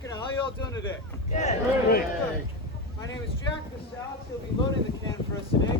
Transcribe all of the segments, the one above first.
Mackinac. How you all doing today? Good. My name is Jack LaSalle. He'll be loading the cannon for us today.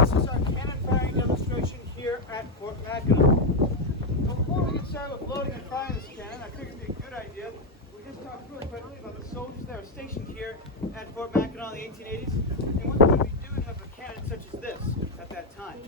This is our cannon firing demonstration here at Fort Mackinac. Now, before we get started with loading and firing this cannon, I figured it'd be a good idea. We just talked really quickly about the soldiers that were stationed here at Fort Mackinac in the 1880s and what they would be doing with a cannon such as this at that time.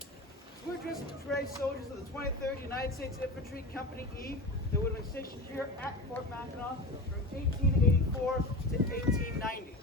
So we're dressed to portray soldiers of the 23rd United States Infantry Company E that would have been stationed here at Fort Mackinac from 1884 to 1890.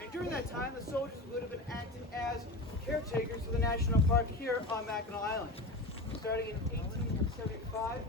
And during that time, the soldiers would have been acting as caretakers of the national park here on Mackinac Island. Starting in 1875,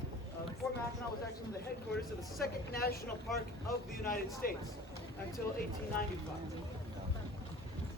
Fort Mackinac was actually the headquarters of the second national park of the United States until 1895.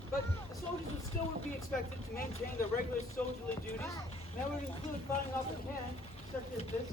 But the soldiers would still be expected to maintain their regular soldierly duties, and that would include firing off a cannon, such as this,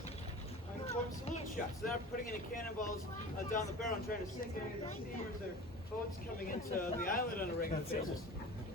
important salute shots. So they're not putting any cannonballs down the barrel and trying to sink any of the steamers or boats coming into the island on a regular basis.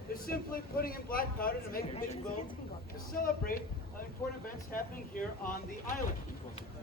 They're simply putting in black powder to make a big boom to celebrate important events happening here on the island.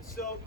So,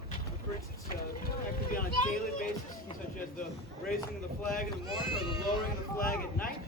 for instance, that could be on a daily basis, such as the raising of the flag in the morning or the lowering of the flag at night.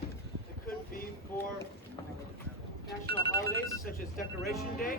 It could be for national holidays, such as Decoration Day,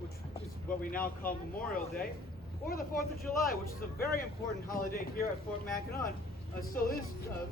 which is what we now call Memorial Day, or the 4th of July, which is a very important holiday here at Fort Mackinac. Still is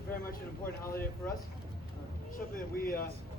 very much an important holiday for us. Something that we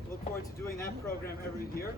look forward to doing that program every year.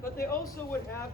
But they also would have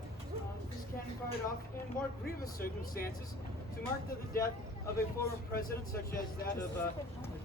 this cannon fired off in more grievous circumstances to mark the death of a former president, such as that of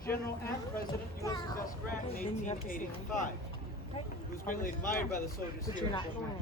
General and President USS Grant in 1885, who was greatly admired by the soldiers here at Fort Mackinac.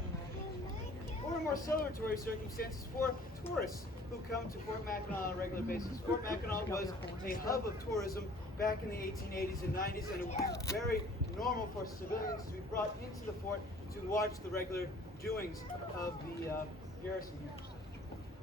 Or in more celebratory circumstances for tourists who come to Fort Mackinac on a regular basis. Fort Mackinac was a hub of tourism back in the 1880s and 90s, and it would be very normal for civilians to be brought into the fort to watch the regular doings of the garrison here.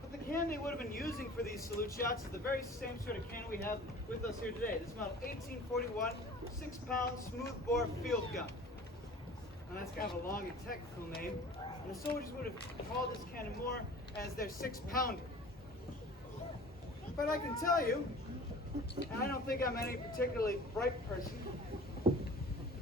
But the cannon they would have been using for these salute shots is the very same sort of cannon we have with us here today. This model 1841 6-pound smoothbore field gun. And that's kind of a long and technical name. And the soldiers would have called this cannon more as their 6-pounder. But I can tell you, and I don't think I'm any particularly bright person,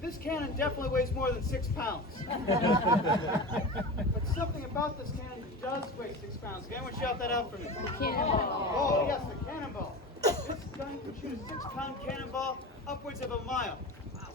this cannon definitely weighs more than 6 pounds. But something about this cannon does weigh 6 pounds. Can anyone shout that out for me? The cannonball. Oh, yes, the cannonball. This gun can shoot a 6-pound cannonball upwards of a mile.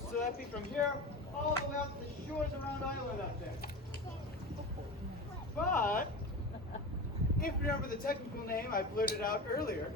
So that'd be from here all the way out to the shores around Island out there. But if you remember the technical name I blurted out earlier,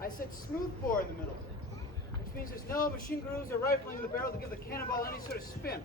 I said smoothbore in the middle, which means there's no machine grooves or rifling in the barrel to give the cannonball any sort of spin.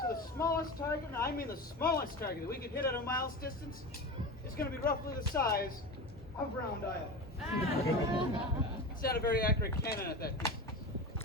So the smallest target, and I mean the smallest target that we could hit at a mile's distance, is going to be roughly the size of Round Island. It's not a very accurate cannon at that distance.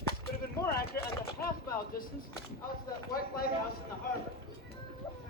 It would have been more accurate at the half-mile distance out to that white lighthouse in the harbor.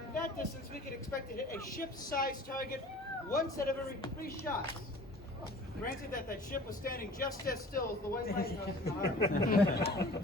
At that distance, we could expect to hit a ship-sized target once out of every 3 shots. Granted that that ship was standing just as still as the white lighthouse in the harbor.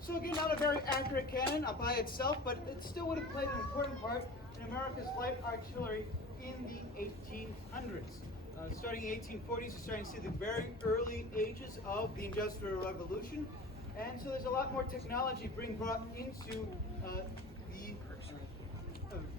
So again, not a very accurate cannon by itself, but it still would have played an important part in America's light artillery in the 1800s. Starting in the 1840s, you're starting to see the very early ages of the Industrial Revolution, and so there's a lot more technology being brought into the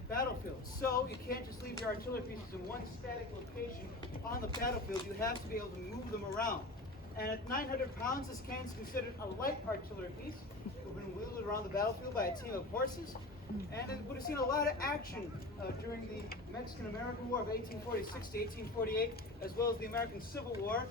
battlefield. So you can't just leave your artillery pieces in one static location on the battlefield. You have to be able to move them around. And at 900 pounds, this cannon is considered a light artillery piece. It would have been wheeled around the battlefield by a team of horses. And it would have seen a lot of action during the Mexican-American War of 1846 to 1848, as well as the American Civil War,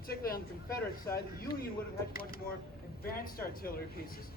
particularly on the Confederate side. The Union would have had much more advanced artillery pieces.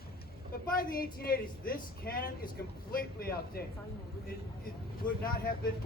But by the 1880s, this cannon is completely outdated. It would not have been,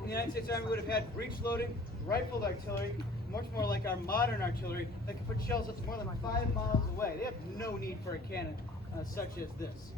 the United States Army would have had breech-loading, rifled artillery, much more like our modern artillery that can put shells up to more than 5 miles away. They have no need for a cannon such as this.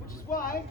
Which is why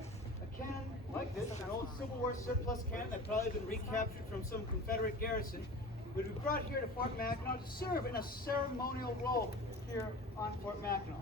a cannon like this, an old Civil War surplus cannon that probably been recaptured from some Confederate garrison, would be brought here to Fort Mackinac to serve in a ceremonial role here on Fort Mackinac.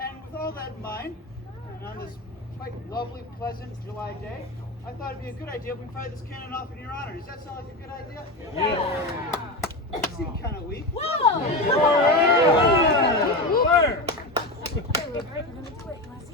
And with all that in mind, and on this quite lovely, pleasant July day, I thought it'd be a good idea if we fired this cannon off in your honor. Does that sound like a good idea? Yeah. You seem kind of weak. Whoa! Fire!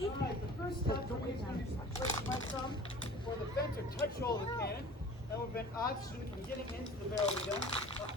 Alright, the first step for me is going to be to place my thumb or the vent or touch hole of the cannon. That will prevent oxygen from getting into the barrel of the gun.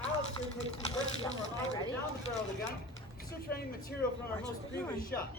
Alex here takes the first camera all the way down the barrel of the gun, subtracting material from our most previous shot.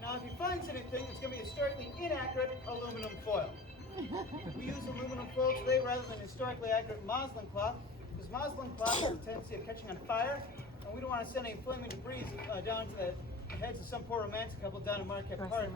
Now, if he finds anything, it's going to be historically inaccurate aluminum foil. We use aluminum foil today rather than historically accurate muslin cloth, because muslin cloth has a tendency of catching on fire, and we don't want to send any flaming debris down to the heads of some poor romantic couple down in Marquette Park,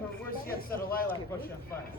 or worse yet, set a lilac bush on fire.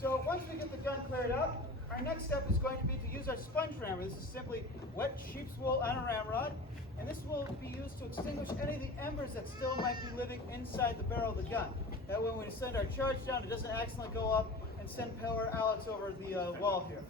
So once we get the gun cleared out, our next step is going to be to use our sponge rammer. This is simply wet sheep's wool on a ramrod, and this will be used to extinguish any of the embers that still might be living inside the barrel of the gun. That way when we send our charge down, it doesn't accidentally go up and send power Alex over the wall here.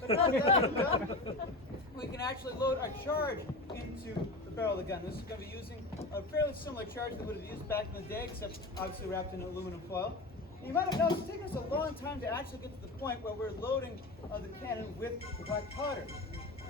But now that we're done, we can actually load our charge into the barrel of the gun. This is going to be using a fairly similar charge that we would have used back in the day, except obviously wrapped in aluminum foil. You might have noticed it's taken us a long time to actually get to the point where we're loading the cannon with black powder.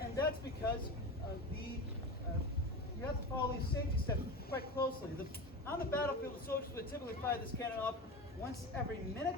And that's because you have to follow these safety steps quite closely. On the battlefield, the soldiers would typically fire this cannon off once every minute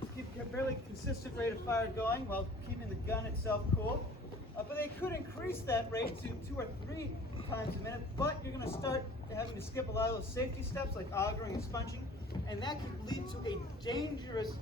to keep a fairly consistent rate of fire going while keeping the gun itself cool. But they could increase that rate to 2 or 3 times a minute, but you're going to start having to skip a lot of those safety steps like augering and sponging, and that could lead to a dangerous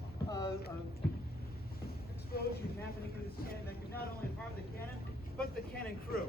explosion happening in this cannon that could not only harm the cannon, but the cannon crew.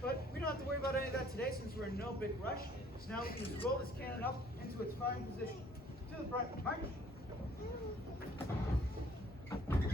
But we don't have to worry about any of that today since we're in no big rush. So now we can just roll this cannon up into its firing position. To the front, march.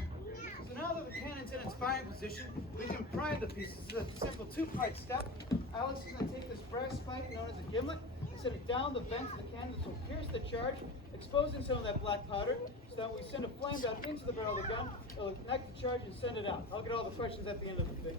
So now that the cannon's in its firing position, we can prime the pieces. It's a simple 2-part step. Alex is going to take this brass spike known as a gimlet and set it down the vent of the cannon. This will pierce the charge, exposing some of that black powder, so that when we send a flame down into the barrel of the gun, it'll connect the charge and send it out. I'll get all the questions at the end of the thing.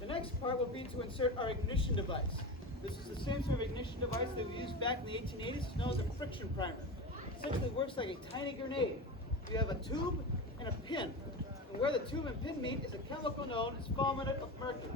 The next part will be to insert our ignition device. This is the same sort of ignition device that we used back in the 1880s. It's known as a friction primer. It essentially works like a tiny grenade. You have a tube and a pin. And where the tube and pin meet is a chemical known as fulminate of mercury.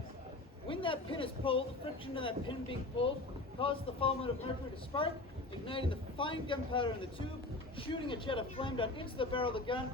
When that pin is pulled, the friction of that pin being pulled causes the fulminate of mercury to spark, igniting the fine gunpowder in the tube, shooting a jet of flame down into the barrel of the gun,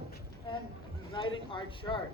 and igniting our charge.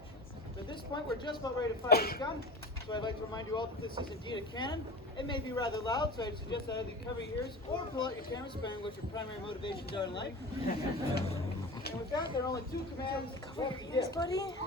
At this point, we're just about ready to fire this gun, so I'd like to remind you all that this is indeed a cannon. It may be rather loud, so I'd suggest that either you cover your ears or pull out your cameras, depending on what your primary motivations are in life. And with that, there are only 2 commands left to give.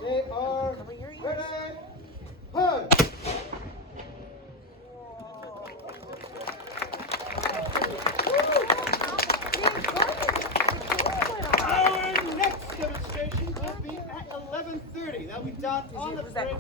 They are ready, hug! Our next demonstration will be at 11:30. That'll be done on the parade.